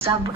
सब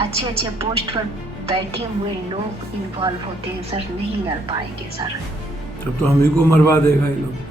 अच्छे अच्छे पोस्ट पर बैठे हुए लोग इन्वॉल्व होते हैं सर, नहीं लड़ पाएंगे सर। तब तो हम ही को मरवा देगा ये लोग।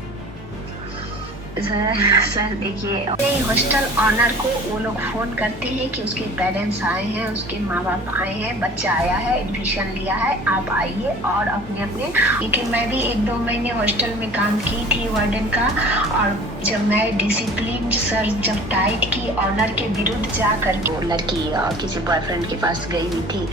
सर देखिए, हॉस्टल ऑनर को वो लोग फोन करते हैं कि उसके पेरेंट्स आए हैं, उसके माँ बाप आए हैं, बच्चा आया है, एडमिशन लिया है, आप आइए और अपने अपने। क्योंकि मैं भी 1-2 महीने हॉस्टल में काम की थी वार्डन का, और जब मैं डिसिप्लिन सर जब टाइट की ऑनर के विरुद्ध जा कर वो लड़की किसी बॉयफ्रेंड के पास गई हुई थी,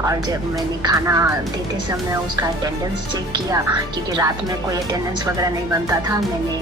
और जब मैंने खाना देते समय उसका अटेंडेंस चेक किया, क्योंकि रात में कोई अटेंडेंस वगैरह नहीं बनता था, मैंने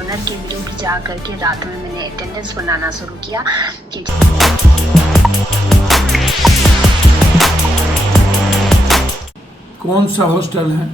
ऑनर के विरुद्ध जा करके रात में मैंने अटेंडेंस बनाना शुरू किया कि कौन सा हॉस्टल है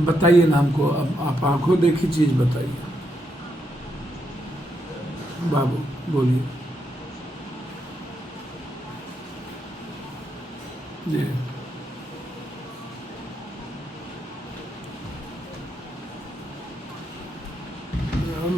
बताइए नाम को। अब आप आंखों देखी चीज बताइए। बाबू बोलिए जी।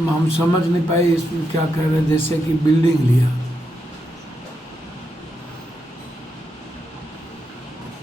हम समझ नहीं पाए इसमें क्या कह रहे हैं। जैसे कि बिल्डिंग लिया,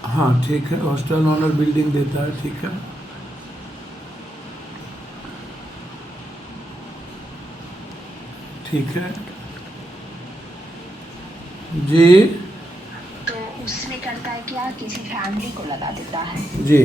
हाँ ठीक है, हॉस्टल ऑनर बिल्डिंग देता है, ठीक है। ठीक है जी। तो उसमें करता है क्या, किसी फैमिली को लगा देता है जी।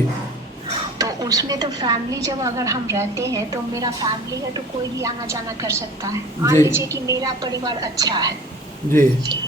तो उसमें तो फैमिली जब अगर हम रहते हैं तो मेरा फैमिली है तो कोई भी आना जाना कर सकता है। मान जी। लीजिए कि मेरा परिवार अच्छा है जी।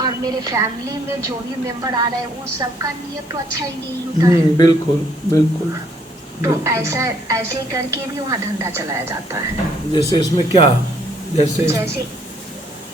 और मेरे फैमिली में जो भी मेंबर आ रहे हैं वो सबका नियत तो अच्छा ही नहीं होता है। बिल्कुल बिल्कुल। तो बिल्कुल। ऐसे करके भी वहाँ धंधा चलाया जाता है। जैसे इसमें क्या, जैसे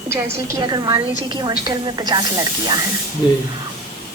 जैसे कि अगर मान लीजिए कि हॉस्टल में 50 लड़कियां हैं, जी।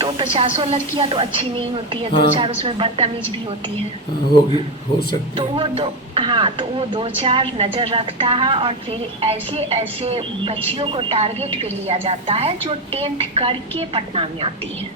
तो 50 लड़कियां तो अच्छी नहीं होती है, हाँ। 2-4 उसमें बदतमीज भी होती है। होगी, हो सकती तो है। वो 2-4 नजर रखता है और फिर ऐसे ऐसे बच्चियों को टारगेट पे लिया जाता है जो 10th करके पटना में आती है,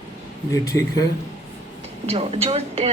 जी ठीक है। जो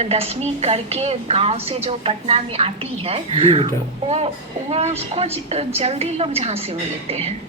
10वीं करके गांव से जो पटना में आती है, जी बेटा। वो उसको जल्दी लोग झांसे में लेते हैं,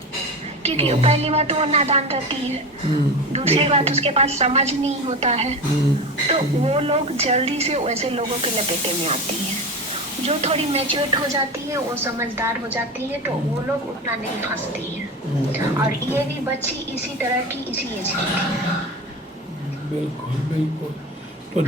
क्योंकि पहली बात वो नादान रहती है, दूसरी बात उसके पास समझ नहीं होता है, तो वो लोग जल्दी से वैसे लोगों के लपेटे में आती है। जो थोड़ी मैच्योर हो जाती है, वो समझदार हो जाती है, तो वो लोग उतना नहीं फंसती है। और ये भी बच्ची इसी तरह की, इसी एज की थी। बिल्कुल बिल्कुल। तो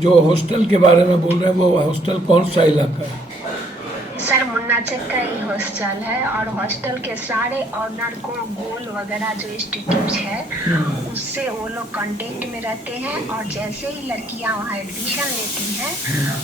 जो हॉस्टल के बारे में बोल रहे हैं, वो हॉस्टल कौन सा इलाका है? सर मुन्नाचक का ही हॉस्टल है, और हॉस्टल के सारे ऑनर को गोल वगैरह जो इंस्टीट्यूट है उससे वो लोग कांटेक्ट में रहते हैं, और जैसे ही लड़कियां वहाँ एडमिशन लेती हैं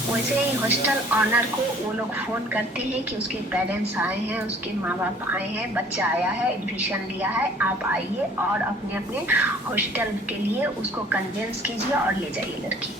वैसे ही हॉस्टल ऑनर को वो लोग फोन करते हैं कि उसके पेरेंट्स आए हैं, उसके माँ बाप आए हैं, बच्चा आया है, एडमिशन लिया है, आप आइए और अपने अपने हॉस्टल के लिए उसको कन्विंस कीजिए और ले जाइए लड़की।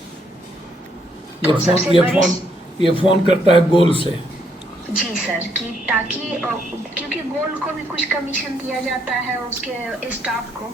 ये फोन करता है गोल से? जी सर, कि ताकि क्योंकि गोल को भी कुछ कमीशन दिया जाता है उसके स्टाफ को,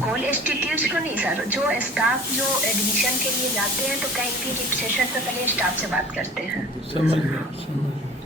गोल इंस्टीट्यूट को नहीं सर, जो स्टाफ जो एडमिशन के लिए जाते हैं तो कहीं भी रिसेप्शन से पहले स्टाफ से बात करते हैं। समझ गया।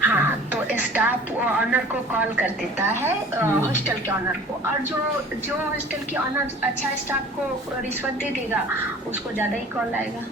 हाँ, तो स्टाफ ऑनर को कॉल कर देता है, हॉस्टल के ऑनर को, और जो हॉस्टल के ऑनर अच्छा स्टाफ को रिश्वत दे देगा उसको ज्यादा ही कॉल आएगा।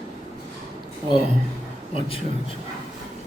अच्छा।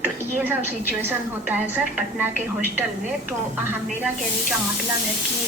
तो ये सब सिचुएशन होता है सर पटना के हॉस्टल में। तो मेरा कहने का मतलब है कि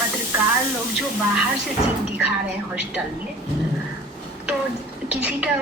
पत्रकार लोग जो बाहर से सीन दिखा रहे हैं हॉस्टल में, तो किसी का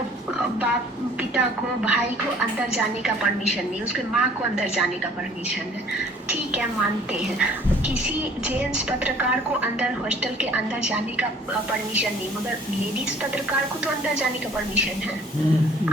बाप पिता को, भाई को अंदर जाने का परमिशन नहीं, उसके माँ को अंदर जाने का परमिशन है, ठीक है मानते हैं। किसी जेंट्स पत्रकार को अंदर हॉस्टल के अंदर जाने का परमिशन नहीं, मगर लेडीज पत्रकार को तो अंदर जाने का परमिशन है।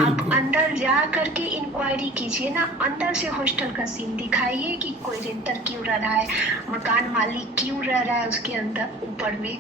आप अंदर जा करके इंक्वायरी कीजिए ना, अंदर से हॉस्टल का सीन दिखाइए कि कोई रेंटर क्यों रह रहा है, मकान मालिक क्यों रह रहा है, उसके अंदर ऊपर में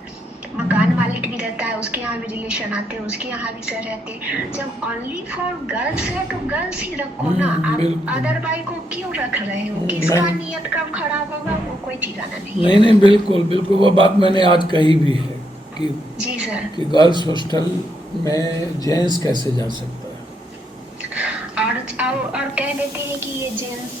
मकान मालिक भी रहता है, उसके यहाँ भी रिलेशन आते हैं, उसके यहाँ भी सर रहते हैं। जब ओनली फॉर गर्ल्स है तो गर्ल्स ही रखो ना, आप अदर बाई को क्यों रख रहे हो? किसका नियत कब खराब होगा वो कोई ठिकाना नहीं। नहीं बिल्कुल वो बात मैंने आज कही भी है कि जी सर, कि गर्ल्स हॉस्टल में जेंट्स कैसे जा सकता है। और और कह देते हैं कि ये जेंट्स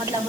मतलब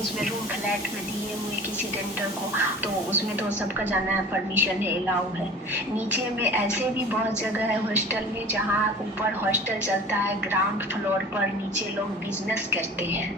उसमें रूम फ्लैट में दिए हुए किसी रेंटर को, तो उसमें तो सबका जाना है, परमिशन है, अलाउ है। नीचे में ऐसे भी बहुत जगह है हॉस्टल में जहाँ ऊपर हॉस्टल चलता है, ग्राउंड फ्लोर पर नीचे लोग बिजनेस करते हैं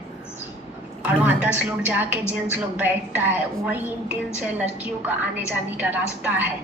और वहाँ 10 लोग जाके जेंट्स लोग बैठता है, वही इंटेंस है, लड़कियों का आने जाने का रास्ता है।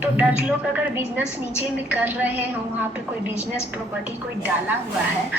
तो 10 लोग अगर बिजनेस नीचे में कर रहे हैं, वहाँ पे कोई बिजनेस प्रॉपर्टी कोई डाला हुआ है,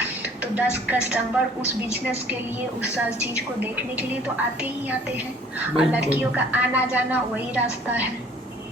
तो 10 कस्टमर उस बिजनेस के लिए, उस सारी चीज को देखने के लिए तो आते ही आते हैं, और लड़कियों का आना जाना वही रास्ता है।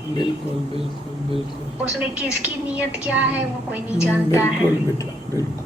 बिल्कुल बिल्कुल बिल्कुल। उसमें किसकी नीयत क्या है वो कोई नहीं जानता है। बिल्कुल बेटा बिल्कुल।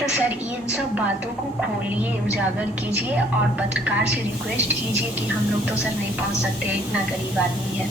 तो सर इन सब बातों को खोलिए, उजागर कीजिए और पत्रकार से रिक्वेस्ट कीजिए कि हम लोग तो सर नहीं पहुंच सकते, इतना गरीब आदमी है,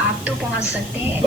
आप तो पहुंच सकते हैं।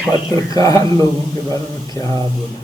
पत्रकार लोगों के बारे में क्या बोले,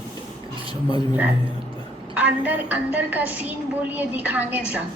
समझ में नहीं आता। अंदर का सीन बोलिए, दिखाने सर,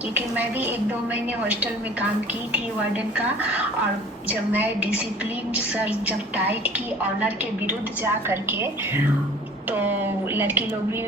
क्योंकि मैं भी 1-2 महीने हॉस्टल में काम की थी वार्डन का, और जब मैं डिसिप्लिन सर जब टाइट की ऑनर के विरुद्ध जा करके, तो लड़की लोग भी,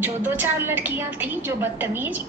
जो 2-4 लड़कियां थी जो बदतमीज,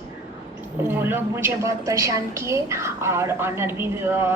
वो लोग मुझे बहुत परेशान किए, और ऑनर भी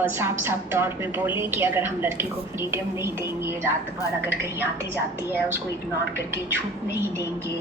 साफ साफ तौर पे बोले कि अगर हम लड़की को फ्रीडम नहीं देंगे, रात भर अगर कहीं आती जाती है उसको इग्नोर करके छूट नहीं देंगे,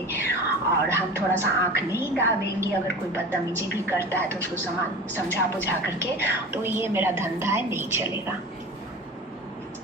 और हम थोड़ा सा आंख नहीं दाबेंगे, अगर कोई बदतमीजी भी करता है तो उसको समझा बुझा करके, तो ये मेरा धंधा है, नहीं चलेगा।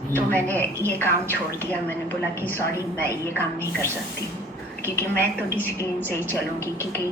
तो मैंने ये काम छोड़ दिया, मैंने बोला कि सॉरी मैं ये काम नहीं कर सकती हूँ, क्योंकि मैं तो डिसिप्लिन से ही चलूंगी, क्योंकि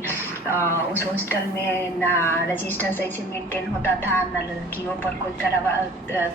उस हॉस्टल में ना रजिस्टर सही से मेंटेन होता था, ना लड़कियों पर कोई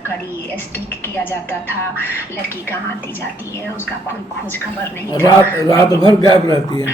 कड़ी स्ट्रिक्ट किया जाता था, लड़की कहाँ आती जाती है उसका कोई खोज खबर नहीं, रात भर गायब रहती है।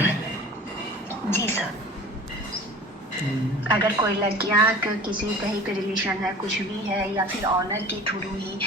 जी सर। अगर कोई लड़कियां किसी कहीं पे रिलेशन है, कुछ भी है, या फिर ऑनर के थ्रू ही,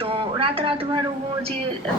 तो रात भर वो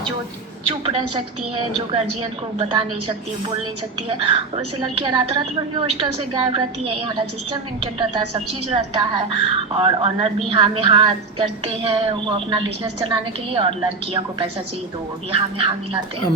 जो चुप रह सकती है, जो गार्जियन को बता नहीं सकती, बोल नहीं सकती है, वैसे लड़कियां रात भर भी हॉस्टल से गायब रहती है। यहाँ रजिस्टर मेंटेन रहता है, सब चीज रहता है, और ऑनर भी हाँ में हाँ करते हैं वो अपना बिजनेस चलाने के लिए, और लड़कियों को पैसा चाहिए तो वो भी हाँ में हाँ मिलाते हैं।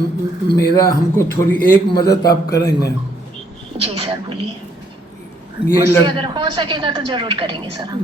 मेरा हमको थोड़ी एक मदद आप करेंगे? जी सर बोलिए। ये अगर हो सकेगा तो जरूर करेंगे सर। हम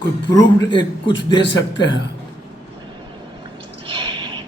कोई प्रूफ कुछ दे सकते हैं?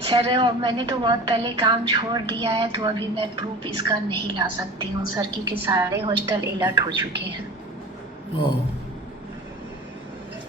सर मैंने तो बहुत पहले काम छोड़ दिया है, तो अभी मैं प्रूफ इसका नहीं ला सकती हूँ सर, क्योंकि सारे हॉस्टल अलर्ट हो चुके हैं।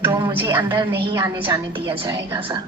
तो मुझे अंदर नहीं आने जाने दिया जाएगा सर,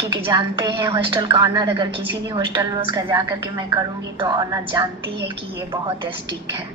क्योंकि जानते हैं हॉस्टल का ऑनर, अगर किसी भी हॉस्टल में उसका जा करके मैं करूँगी तो ऑनर जानती है कि ये बहुत स्ट्रिक्ट है।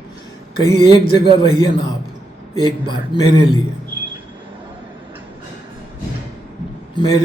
कहीं एक जगह रहिए ना आप, एक बार मेरे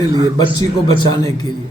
लिए बच्ची को बचाने के लिए।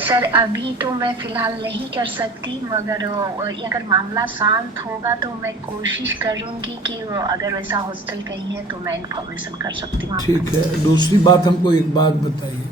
सर अभी तो मैं फिलहाल नहीं कर सकती, मगर अगर मामला शांत होगा तो मैं कोशिश करूंगी कि अगर वैसा हॉस्टल कहीं है तो मैं इन्फॉर्मेशन कर सकती हूँ। ठीक है। दूसरी बात, हमको एक बात बताइए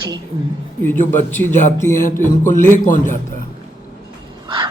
जी। ये जो बच्ची जाती हैं तो इनको ले कौन जाता है?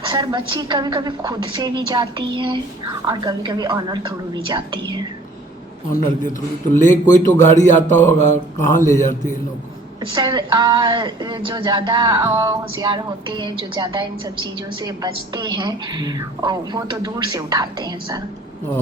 सर बच्ची कभी कभी खुद से भी जाती है और कभी कभी ऑनर थ्रू भी जाती है। ऑनर के थ्रू? तो ले कोई तो गाड़ी आता होगा, कहाँ ले जाती है लोग? सर जो ज्यादा होशियार होते हैं, जो ज्यादा इन सब चीजों से बचते हैं, वो तो दूर से उठाते हैं सर,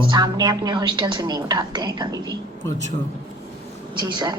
सामने अपने हॉस्टल से नहीं उठाते हैं कभी भी। अच्छा जी सर।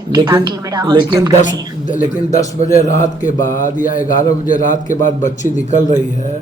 लेकिन 10 बजे रात के बाद या 11 बजे रात के बाद बच्ची निकल रही है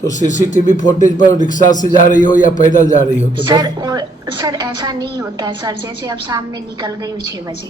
तो सीसीटीवी फुटेज पर रिक्शा से जा रही हो या पैदल जा रही हो तो सर ऐसा नहीं होता है सर। जैसे अब सामने निकल गई 6 बजे,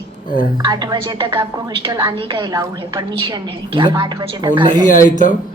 8 बजे तक आपको हॉस्टल आने का अलाउ है, परमिशन है कि आप 8 बजे तक नहीं आई तब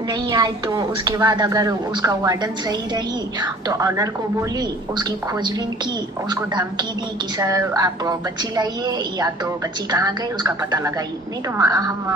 नहीं आई तो उसके बाद अगर उसका वार्डन सही रही तो ऑनर को बोली, उसकी खोजबीन की, उसको धमकी दी कि सर आप बच्ची लाइए या तो बच्ची कहाँ गई उसका पता लगाइए, नहीं तो हम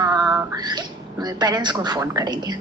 पेरेंट्स को फोन करेंगे।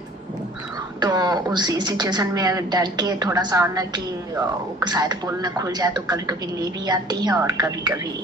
तो उस सिचुएशन में डर के थोड़ा सा ऑनर की शायद बोलना खुल जाए तो कभी कभी ले भी आती है, और कभी कभी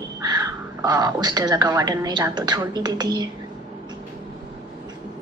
उस तरह का वार्डन नहीं रहा तो छोड़ भी देती है,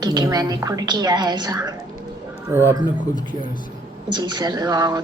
क्योंकि मैंने खुद किया है ऐसा। आपने खुद किया ऐसा? जी सर,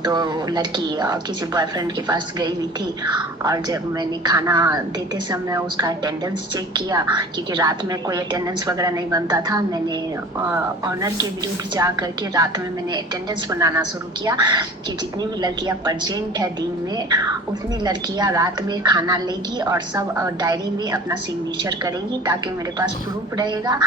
तो लड़की किसी बॉयफ्रेंड के पास गई हुई थी, और जब मैंने खाना देते समय उसका अटेंडेंस चेक किया, क्योंकि रात में कोई अटेंडेंस वगैरह नहीं बनता था, मैंने ऑनर के विरुद्ध जा करके रात में मैंने अटेंडेंस बनाना शुरू किया कि जितनी भी लड़कियां प्रेजेंट है दिन में, उतनी लड़कियां रात में खाना लेगी और सब डायरी में अपना सिग्नेचर करेंगी, ताकि मेरे पास प्रूफ रहेगा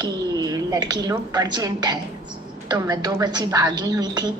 कि लड़की लोग प्रेजेंट है। तो मैं 2 बच्ची भागी हुई थी,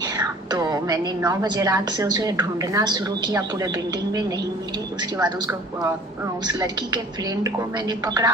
तो मैंने 9 बजे रात से उसे ढूंढना शुरू किया, पूरे बिल्डिंग में नहीं मिली। उसके बाद उसको उस लड़की के फ्रेंड को मैंने पकड़ा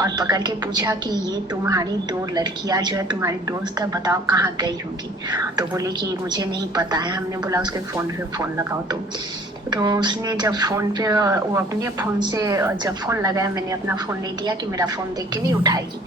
और पकड़ के पूछा कि ये तुम्हारी 2 लड़कियां जो है तुम्हारी दोस्त है, बताओ कहाँ गई होंगी। तो बोली कि मुझे नहीं पता है। हमने बोला उसके फोन पे फोन लगाओ। तो उसने जब फोन पे वो अपने फोन से जब फोन लगाया, मैंने अपना फोन नहीं दिया कि मेरा फोन देख के नहीं उठाएगी,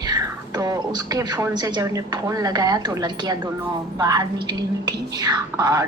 तो उसके फोन से जब उसने फोन लगाया तो लड़कियां दोनों बाहर निकली हुई थी। और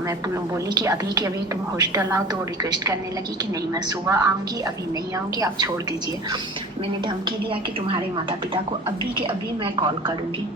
मैं बोली कि अभी के अभी तुम हॉस्टल आओ, तो रिक्वेस्ट करने लगी कि नहीं मैं सुबह आऊंगी, अभी नहीं आऊंगी, आप छोड़ दीजिए। मैंने धमकी दिया कि तुम्हारे माता पिता को अभी के अभी मैं कॉल करूंगी।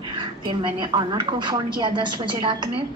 फिर मैंने ऑनर को फोन किया 10 बजे रात में,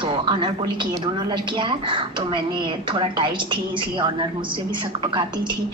तो ऑनर बोली कि ये दोनों लड़कियां हैं। तो मैंने थोड़ा टाइट थी, इसलिए ऑनर मुझसे भी शक पकाती थी।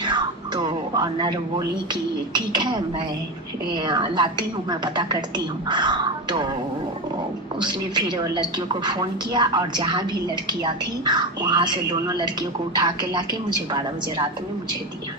तो ऑनर बोली कि ठीक है, मैं लाती हूँ, मैं पता करती हूँ। तो उसने फिर लड़कियों को फोन किया, और जहाँ भी लड़कियां थी वहां से दोनों लड़कियों को उठा के लाके मुझे 12 बजे रात में मुझे दिया।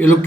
ये लोग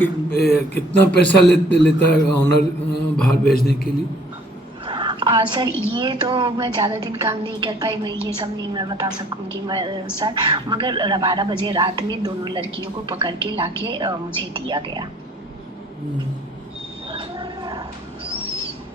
कितना पैसा लेता है ऑनर बाहर भेजने के लिए? सर ये तो मैं ज़्यादा दिन काम नहीं कर पाई, मैं ये सब नहीं मैं बता सकूंगी मैं सर, मगर 12 बजे रात में दोनों लड़कियों को पकड़ के लाके मुझे दिया गया।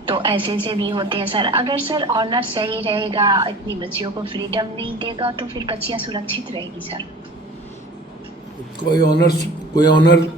तो ऐसे भी होते हैं सर। अगर सर ऑनर सही रहेगा, इतनी बच्चियों को फ्रीडम नहीं देगा, तो फिर बच्चियां सुरक्षित रहेगी सर। कोई ऑनर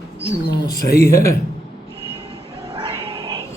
सही है?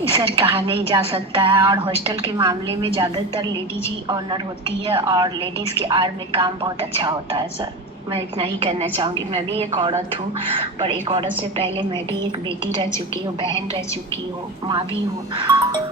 सर कहा नहीं जा सकता है, और हॉस्टल के मामले में ज्यादातर लेडीज ही ऑनर होती है, और लेडीज के आर में काम बहुत अच्छा होता है सर। मैं इतना ही करना चाहूंगी। मैं भी एक औरत हूँ, पर एक औरत से पहले मैं भी एक बेटी रह चुकी हूँ, बहन रह चुकी हूँ, माँ भी हूँ।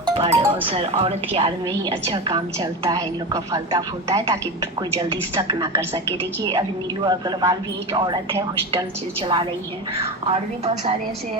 पर सर औरत के आर में ही अच्छा काम चलता है, इन लोग का फलता फूलता है, ताकि कोई जल्दी शक ना कर सके। देखिए अभी नीलू अग्रवाल भी एक औरत है, हॉस्टल चला रही है, और भी बहुत सारे ऐसे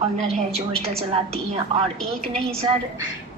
ऑनर है जो हॉस्टल चलाती हैं। और एक नहीं सर,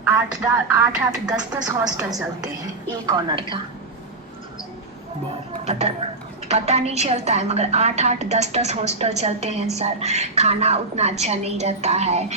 8 10 हॉस्टल चलते हैं एक ऑनर का। पता नहीं चलता है, मगर 8 10 हॉस्टल चलते हैं सर। खाना उतना अच्छा नहीं रहता है,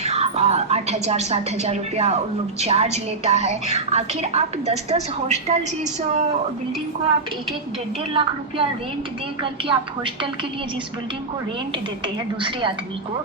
8,000 7,000 रुपया उन लोग चार्ज लेता है। आखिर आप 10 हॉस्टल जिस बिल्डिंग को आप 1 1.5 लाख रुपया रेंट दे करके आप हॉस्टल के लिए जिस बिल्डिंग को रेंट देते हैं दूसरे आदमी को,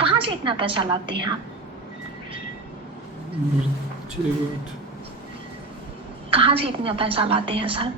कहाँ से इतना पैसा लाते हैं आप? कहाँ से इतना पैसा लाते हैं सर?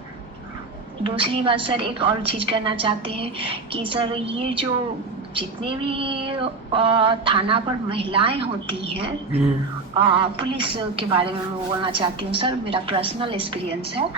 दूसरी बात सर, एक और चीज करना चाहते हैं कि सर ये जो जितने भी थाना पर महिलाएं होती हैं, पुलिस के बारे में मैं बोलना चाहती हूँ सर, मेरा पर्सनल एक्सपीरियंस है।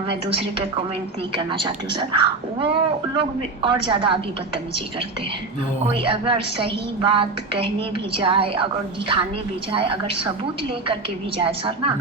मैं दूसरे पे कमेंट नहीं करना चाहती हूँ सर। वो लोग और ज्यादा अभी बदतमीजी करते हैं। कोई अगर सही बात कहने भी जाए, अगर दिखाने भी जाए, अगर सबूत लेकर के भी जाए सर ना,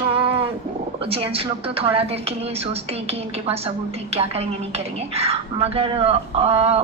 तो जेंट्स लोग तो थोड़ा देर के लिए सोचते हैं कि इनके पास सबूत है, क्या करेंगे नहीं करेंगे। मगर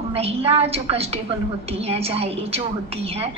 महिला जो कांस्टेबल होती है, चाहे एचओ होती है,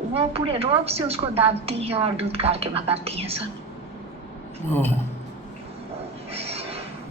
वो पूरे रोब से उसको दाबती है और धुतकार के भगाती है सर।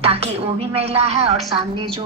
ताकि वो भी महिला है और सामने जो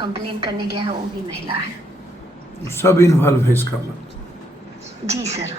कंप्लेन करने गया है वो भी महिला है। सब इन्वॉल्व है इसका मतलब? जी सर,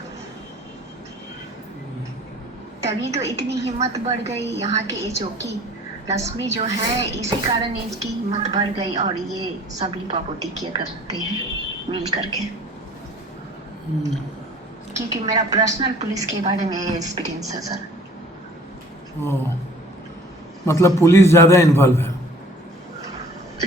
तभी तो इतनी हिम्मत बढ़ गई यहाँ के एचओ की। रश्मि जो है, इसी कारण इसकी हिम्मत बढ़ गई, और ये सभी बबूती किया करते हैं मिल करके। क्योंकि मेरा पर्सनल पुलिस के बारे में एक्सपीरियंस है सर। मतलब पुलिस ज्यादा इन्वॉल्व है?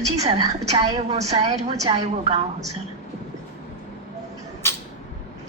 जी सर, चाहे वो शहर हो चाहे वो गांव हो सर,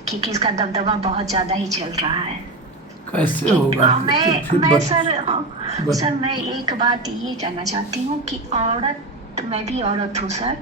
क्योंकि इसका दबदबा बहुत ज्यादा ही चल रहा है। कैसे होगा? मैं सर मैं एक बात ये कहना चाहती हूँ कि औरत, मैं भी औरत हूँ सर,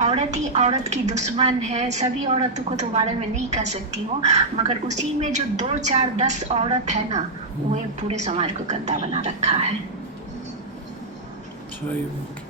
औरत ही औरत की दुश्मन है, सभी औरतों को तो बारे में नहीं कह सकती हूँ, मगर उसी में जो 2 4 10 औरत है ना, वो ये पूरे समाज को गंदा बना रखा है। सही बात।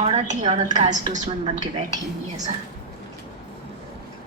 औरत ही औरत का आज दुश्मन बन के बैठी हुई है सर।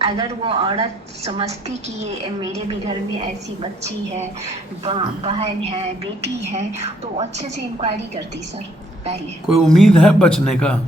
अगर वो औरत समझती कि ये मेरे भी घर में ऐसी बच्ची है, बहन है, बेटी है, तो वो अच्छे से इंक्वायरी करती सर पहले। कोई उम्मीद है बचने का?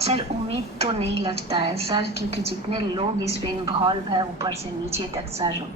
सर उम्मीद तो नहीं लगता है सर, क्योंकि जितने लोग इस पे इन्वॉल्व है ऊपर से नीचे तक सर,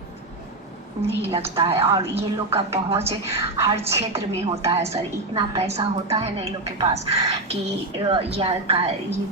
नहीं लगता है। और ये लोग का पहुंच हर क्षेत्र में होता है सर, इतना पैसा होता है ना इन लोग के पास कि ये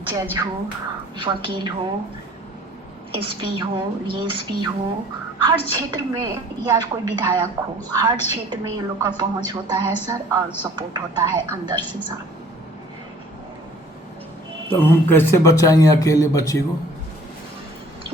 जज हो, वकील हो, एसपी हो, डीएसपी हो, हर क्षेत्र में, या कोई विधायक हो, हर क्षेत्र में ये लोग का पहुंच होता है सर, और सपोर्ट होता है अंदर से सर। तो हम कैसे बचाएंगे अकेले बच्ची को?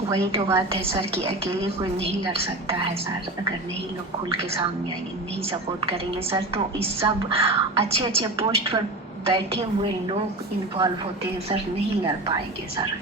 वही तो बात है सर कि अकेले कोई नहीं लड़ सकता है सर। अगर नहीं लोग खुल के सामने आएंगे, नहीं सपोर्ट करेंगे सर, तो इस सब अच्छे अच्छे पोस्ट पर बैठे हुए लोग इन्वॉल्व होते हैं सर, नहीं लड़ पाएंगे सर।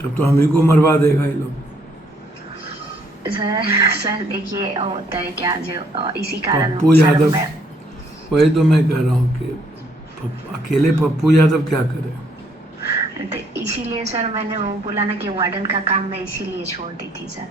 तब तो हम ही को मरवा देगा ये लोग। सर देखिए होता है क्या, जो इसी कारण पप्पू यादव, वही तो मैं कह रहा हूँ कि अकेले पप्पू यादव क्या करे। तो इसीलिए सर मैंने वो बोला ना कि वार्डन का काम मैं इसीलिए छोड़ दी थी सर,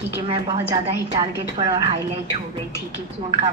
क्योंकि मैं बहुत ज़्यादा ही टारगेट पर और हाईलाइट हो गई थी, क्योंकि उनका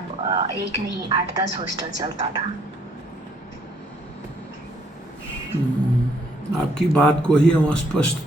एक नहीं 8-10 हॉस्टल चलता था। आपकी बात को ही हम स्पष्ट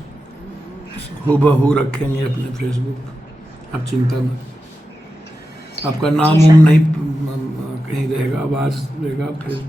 हूबहू रखेंगे अपने फेसबुक, आप चिंता मत। आपका नाम उम नहीं कहीं रहेगा, आवाज़ रहेगा फिर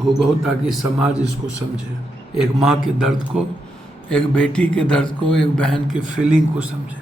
हूबहू, ताकि समाज इसको समझे, एक माँ के दर्द को, एक बेटी के दर्द को, एक बहन के फीलिंग को समझे।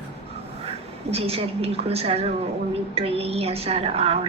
जी सर बिल्कुल सर, उम्मीद तो यही है सर, और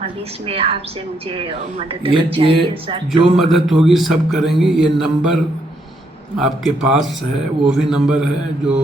भविष्य में आपसे मुझे मदद चाहिए सर। जो मदद होगी सब करेंगे। ये नंबर आपके पास है, वो भी नंबर है जो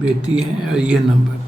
बेटी है, और ये नंबर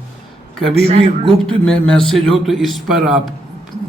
कभी भी गुप्त में मैसेज हो तो इस पर आप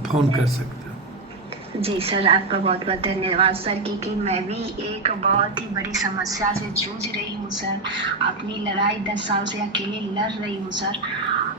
फोन कर सकते हैं। जी सर, आपका बहुत बहुत धन्यवाद सर, क्योंकि मैं भी एक बहुत ही बड़ी समस्या से जूझ रही हूँ सर। अपनी लड़ाई 10 साल से अकेले लड़ रही हूँ सर।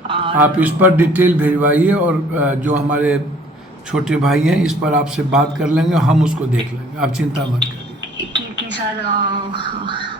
आप इस पर डिटेल भिजवाइए, और जो हमारे छोटे भाई हैं इस पर आपसे बात कर लेंगे, हम उसको देख लेंगे, आप चिंता मत करिए। क्योंकि सर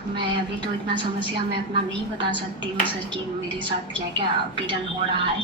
मैं अभी तो इतना समस्या मैं अपना नहीं बता सकती हूँ सर कि मेरे साथ क्या क्या पीड़न हो रहा है,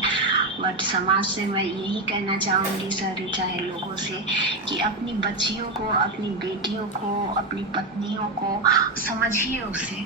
बट समाज से मैं यही कहना चाहूँगी सर, चाहे लोगों से, कि अपनी बच्चियों को, अपनी बेटियों को, अपनी पत्नियों को समझिए उसे,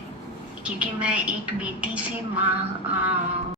क्योंकि मैं एक बेटी से माँ